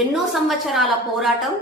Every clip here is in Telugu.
ఎన్నో సంవత్సరాల పోరాటం,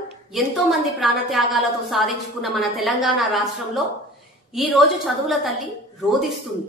ఎంతో మంది ప్రాణత్యాగాలతో సాధించుకున్న మన తెలంగాణ రాష్ట్రంలో ఈ రోజు చదువుల తల్లి రోదిస్తుంది.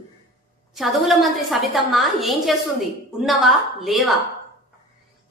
చదువుల మంత్రి సబితమ్మ ఏం చేస్తుంది? ఉన్నవా లేవా?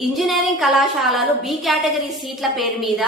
ఇంజనీరింగ్ కళాశాలలు బి కేటగిరీ సీట్ల పేరు మీద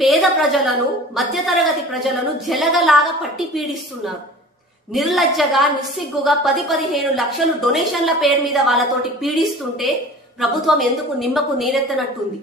పేద ప్రజలను, మధ్యతరగతి ప్రజలను జలగలాగా పట్టి పీడిస్తున్నారు. నిర్లజ్జగా, నిస్సిగ్గుగా 10-15 లక్షలు డొనేషన్ల పేరు మీద వాళ్ళతోటి పీడిస్తుంటే ప్రభుత్వం ఎందుకు నిమ్మకు నీరెత్తనట్టుంది?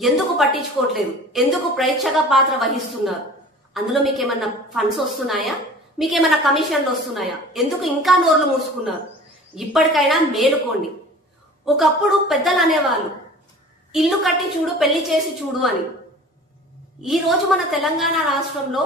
ఎందుకు పట్టించుకోవట్లేదు? ఎందుకు ప్రేక్షక పాత్ర వహిస్తున్నారు? అందులో మీకేమన్నా ఫండ్స్ వస్తున్నాయా? మీకేమన్నా కమిషన్లు వస్తున్నాయా? ఎందుకు ఇంకా నోర్లు మూసుకున్నారు? ఇప్పటికైనా మేలుకోండి. ఒకప్పుడు పెద్దలు అనేవాళ్ళు, ఇల్లు కట్టి చూడు, పెళ్లి చేసి చూడు అని. ఈ రోజు మన తెలంగాణ రాష్ట్రంలో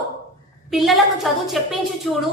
పిల్లలకు చదువు చెప్పించి చూడు,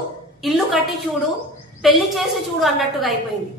ఇల్లు కట్టి చూడు, పెళ్లి చేసి చూడు అన్నట్టుగా అయిపోయింది.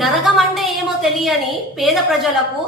నరకం అంటే ఏమో తెలియని పేద ప్రజలకు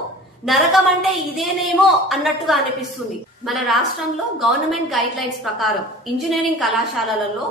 నరకం అంటే ఇదేనేమో అన్నట్టుగా అనిపిస్తుంది. మన రాష్ట్రంలో గవర్నమెంట్ గైడ్ లైన్స్ ప్రకారం ఇంజనీరింగ్ కళాశాలలలో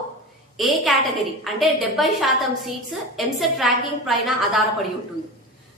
ఏ కేటగిరీ అంటే 70% సీట్స్ ఎంసెట్ ర్యాంకింగ్ పైన ఆధారపడి ఉంటుంది.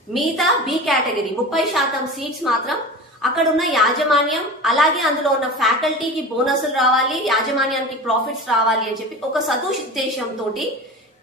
మిగతా బి కేటగిరీ 30% సీట్స్ మాత్రం అక్కడున్న యాజమాన్యం, అలాగే అందులో ఉన్న ఫ్యాకల్టీకి బోనసులు రావాలి, యాజమాన్యానికి ప్రాఫిట్స్ రావాలి అని చెప్పి ఒక సదుద్దేశంతో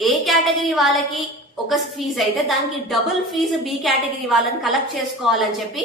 ఏ కేటగిరీ వాళ్ళకి ఒక ఫీజు అయితే దానికి డబుల్ ఫీజు బి కేటగిరీ వాళ్ళని కలెక్ట్ చేసుకోవాలని చెప్పి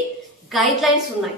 గైడ్ లైన్స్ ఉన్నాయి.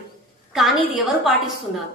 కానీ ఇది ఎవరు పాటిస్తున్నారు?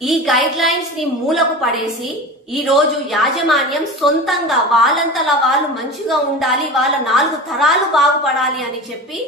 ఈ గైడ్ లైన్స్ ని మూలకు పడేసి ఈ రోజు యాజమాన్యం సొంతంగా వాళ్ళంతలా వాళ్ళు మంచిగా ఉండాలి, వాళ్ళ 4 తరాలు బాగుపడాలి అని చెప్పి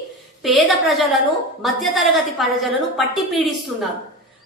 పేద ప్రజలను, మధ్యతరగతి ప్రజలను పట్టి పీడిస్తున్నారు.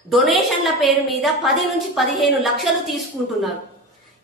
డొనేషన్ల పేరు మీద 10 నుంచి 15 లక్షలు తీసుకుంటున్నారు.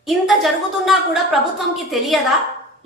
ఇంత జరుగుతున్నా కూడా ప్రభుత్వంకి తెలియదా?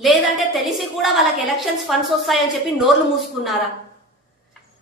లేదంటే తెలిసి కూడా వాళ్ళకి ఎలక్షన్స్ ఫండ్స్ వస్తాయని చెప్పి నోర్లు మూసుకున్నారా?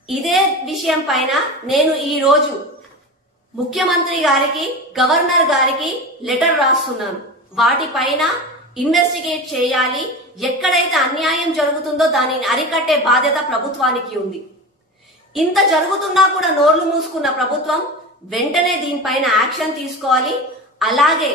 ఇదే విషయం పైన నేను ఈ రోజు ముఖ్యమంత్రి గారికి, గవర్నర్ గారికి లెటర్ రాస్తున్నాను. వాటిపైన ఇన్వెస్టిగేట్ చేయాలి. ఎక్కడైతే అన్యాయం జరుగుతుందో దానిని అరికట్టే బాధ్యత ప్రభుత్వానికి ఉంది. ఇంత జరుగుతున్నా కూడా నోర్లు మూసుకున్న ప్రభుత్వం వెంటనే దీనిపైన యాక్షన్ తీసుకోవాలి. అలాగే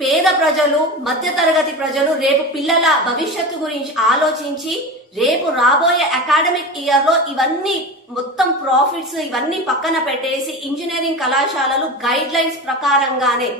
పేద ప్రజలు, మధ్యతరగతి ప్రజలు రేపు పిల్లల భవిష్యత్తు గురించి ఆలోచించి రేపు రాబోయే అకాడమిక్ ఇయర్ లో ఇవన్నీ మొత్తం ప్రాఫిట్స్ ఇవన్నీ పక్కన పెట్టేసి ఇంజనీరింగ్ కళాశాలలు గైడ్ లైన్స్ ప్రకారంగానే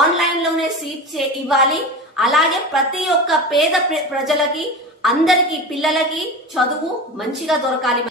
ఆన్లైన్ లోనే సీట్స్ ఇవ్వాలి. అలాగే ప్రతి ఒక్క పేద ప్రజలకి, అందరికీ, పిల్లలకి చదువు మంచిగా దొరకాలి.